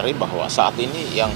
sadari bahwa saat ini yang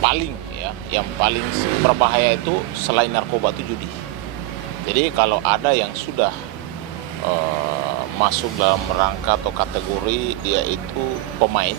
paling berbahaya itu selain narkoba itu judi. Jadi kalau ada yang sudah masuk dalam rangka atau kategori dia itu pemain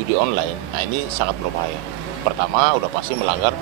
judi online, nah ini sangat berbahaya. Pertama, udah pasti melanggar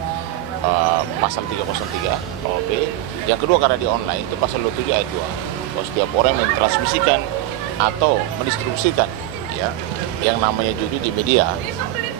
pasal 303 KUHP. Yang kedua, karena di online itu pasal 27 ayat 2. Bahwa setiap orang yang mentransmisikan atau mendistribusikan ya yang namanya judi di media,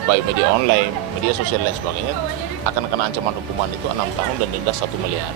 baik media online, media sosial dan sebagainya, akan kena ancaman hukuman itu 6 tahun dan denda 1 miliar.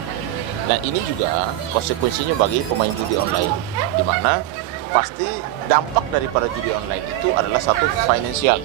Dan ini juga konsekuensinya bagi pemain judi online, di mana pasti dampak daripada judi online itu adalah satu finansial,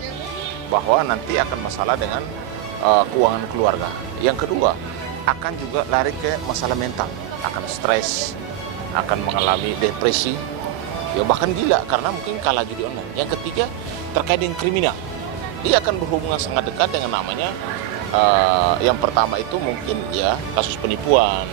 bahwa nanti akan masalah dengan keuangan keluarga. Yang kedua, akan juga lari ke masalah mental, akan stres, akan mengalami depresi, ya bahkan gila karena mungkin kalah judi online. Yang ketiga, terkait dengan kriminal, dia akan berhubungan sangat dekat dengan namanya yang pertama itu mungkin ya kasus penipuan,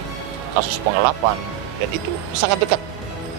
kasus penggelapan, dan itu sangat dekat,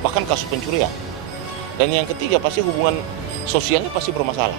bahkan kasus pencurian. Dan yang ketiga pasti hubungan sosialnya pasti bermasalah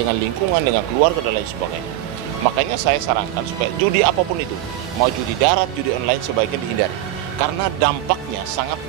dengan lingkungan, dengan keluarga dan lain sebagainya. Makanya saya sarankan supaya judi apapun itu, mau judi darat, judi online, sebaiknya dihindari, karena dampaknya sangat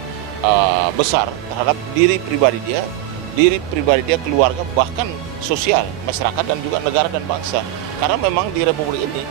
besar terhadap diri pribadi dia, keluarga, bahkan sosial, masyarakat dan juga negara dan bangsa. Karena memang di Republik ini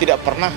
tidak pernah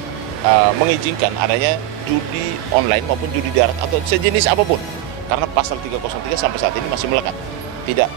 mengizinkan adanya judi online maupun judi darat atau sejenis apapun, karena pasal 303 sampai saat ini masih melekat, tidak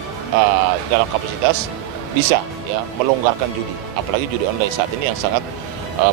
dalam kapasitas bisa ya melonggarkan judi, apalagi judi online saat ini yang sangat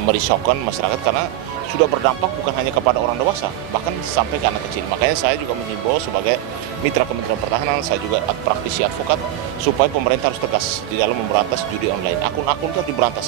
merisaukan masyarakat karena sudah berdampak bukan hanya kepada orang dewasa, bahkan sampai ke anak kecil. Makanya saya juga menghimbau sebagai mitra Kementerian Pertahanan, saya juga praktisi advokat, supaya pemerintah harus tegas di dalam memberantas judi online. Akun-akun itu harus diberantas.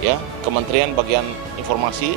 Ya, Kementerian bagian informasi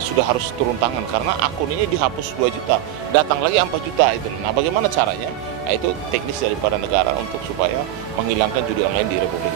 sudah harus turun tangan karena akun ini dihapus 2 juta, datang lagi 4 juta itu. Nah, bagaimana caranya? Nah, itu teknis daripada negara untuk supaya menghilangkan judi online di Republik.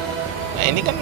Nah, ini kan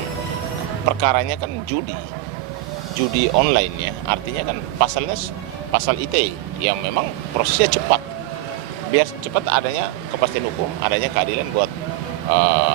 perkaranya kan judi online ya, artinya kan pasalnya pasal ITE yang memang prosesnya cepat, biar cepat adanya kepastian hukum, adanya keadilan buat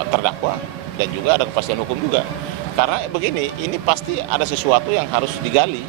terdakwa dan juga ada kepastian hukum juga. Karena begini, ini pasti ada sesuatu yang harus digali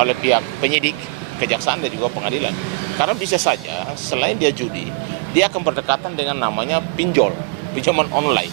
oleh pihak penyidik, kejaksaan dan juga pengadilan. Karena bisa saja selain dia judi, dia akan berdekatan dengan namanya pinjaman online.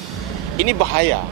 Ini bahaya,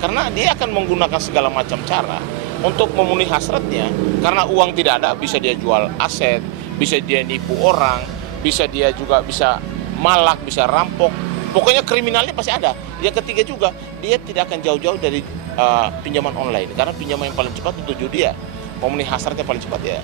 karena dia akan menggunakan segala macam cara untuk memenuhi hasratnya. Karena uang tidak ada, bisa dia jual aset, bisa dia nipu orang, bisa dia juga bisa malak, bisa rampok. Pokoknya kriminalnya pasti ada. Yang ketiga juga, dia tidak akan jauh-jauh dari pinjaman online. Karena pinjaman yang paling cepat untuk judi ya, memenuhi hasratnya paling cepat ya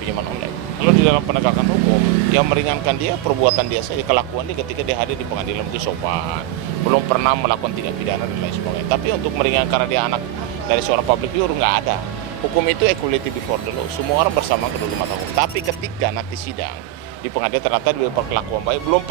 pinjaman online. Kalau di dalam penegakan hukum, yang meringankan dia, perbuatan dia saja, kelakuan dia ketika dia hadir di pengadilan mungkin sopan, belum pernah melakukan tindak pidana dan lain sebagainya. Tapi untuk meringankan karena dia anak dari seorang public figure, nggak ada. Hukum itu equality before the law, semua orang bersama kedua mata hukum. Tapi ketika nanti sidang di pengadilan ternyata dia berkelakuan baik, belum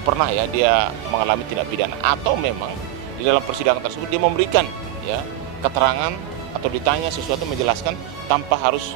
pernah ya dia mengalami tindak pidana, atau memang di dalam persidangan tersebut dia memberikan ya keterangan atau ditanya sesuatu menjelaskan tanpa harus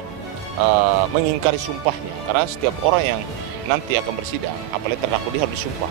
mengingkari sumpahnya. Karena setiap orang yang nanti akan bersidang, apalagi terdakwa, dia harus disumpah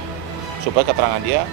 supaya keterangan dia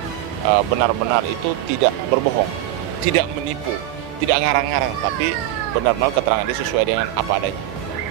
benar-benar itu tidak berbohong, tidak menipu, tidak ngarang-ngarang, tapi benar-benar keterangan dia sesuai dengan apa adanya.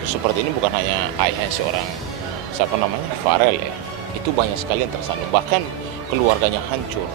Seperti ini bukan hanya ayahnya seorang Farel ya, itu banyak sekali yang tersandung, bahkan keluarganya hancur.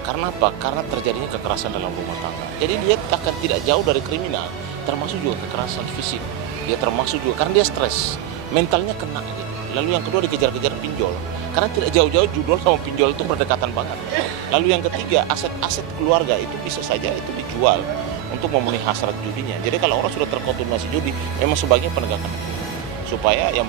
Karena apa? Karena terjadinya kekerasan dalam rumah tangga. Jadi dia akan tidak jauh dari kriminal, termasuk juga kekerasan fisik. Dia termasuk juga karena dia stres, mentalnya kena gitu. Lalu yang kedua dikejar-kejar pinjol, karena tidak jauh-jauh judul sama pinjol itu berdekatan banget. Lalu yang ketiga, aset-aset keluarga itu bisa saja itu dijual untuk memenuhi hasrat judinya. Jadi kalau orang sudah terkontaminasi judi, memang sebaiknya penegakan hukum, supaya yang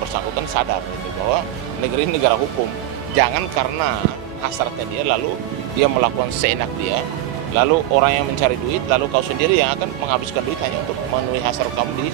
bersangkutan sadar gitu, bahwa negeri ini negara hukum. Jangan karena hasratnya dia lalu dia melakukan seenak dia, lalu orang yang mencari duit, lalu kau sendiri yang akan menghabiskan duit hanya untuk memenuhi hasrat kamu di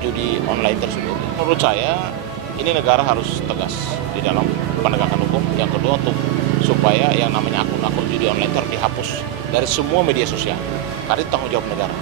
judi online tersebut. Menurut saya ini negara harus tegas di dalam penegakan hukum. Yang kedua, untuk supaya yang namanya akun-akun judi online itu dihapus dari semua media sosial, karena itu tanggung jawab negara.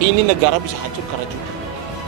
Ini negara bisa hancur karena judi.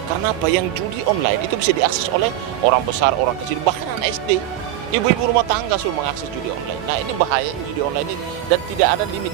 Karena apa? Yang judi online itu bisa diakses oleh orang besar, orang kecil, bahkan anak SD. Ibu-ibu rumah tangga sudah mengakses judi online. Nah, ini bahaya judi online ini, dan tidak ada limit.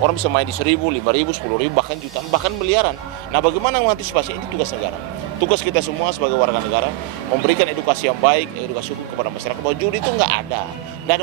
Orang bisa main di 1.000, 5.000, 10.000, bahkan jutaan, bahkan miliaran. Nah, bagaimana mengantisipasi? Ini tugas negara. Tugas kita semua sebagai warga negara memberikan edukasi yang baik, edukasi hukum kepada masyarakat bahwa judi itu nggak ada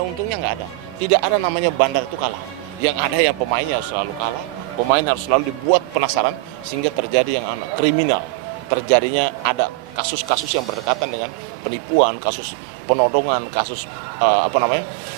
untungnya, nggak ada. Tidak ada namanya bandar itu kalah. Yang ada yang pemainnya harus selalu kalah, pemain harus selalu dibuat penasaran sehingga terjadi yang kriminal. Terjadinya ada kasus-kasus yang berdekatan dengan penipuan, kasus penodongan, kasus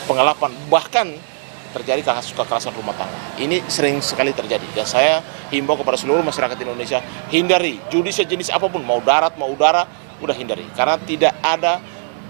penggelapan, bahkan terjadi kasus kekerasan rumah tangga. Ini sering sekali terjadi dan saya himbau kepada seluruh masyarakat Indonesia, hindari judi sejenis apapun, mau darat mau udara, udah hindari karena tidak ada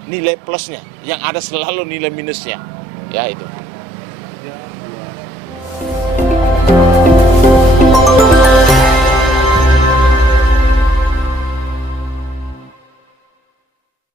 nilai plusnya, yang ada selalu nilai minusnya. Ya itu.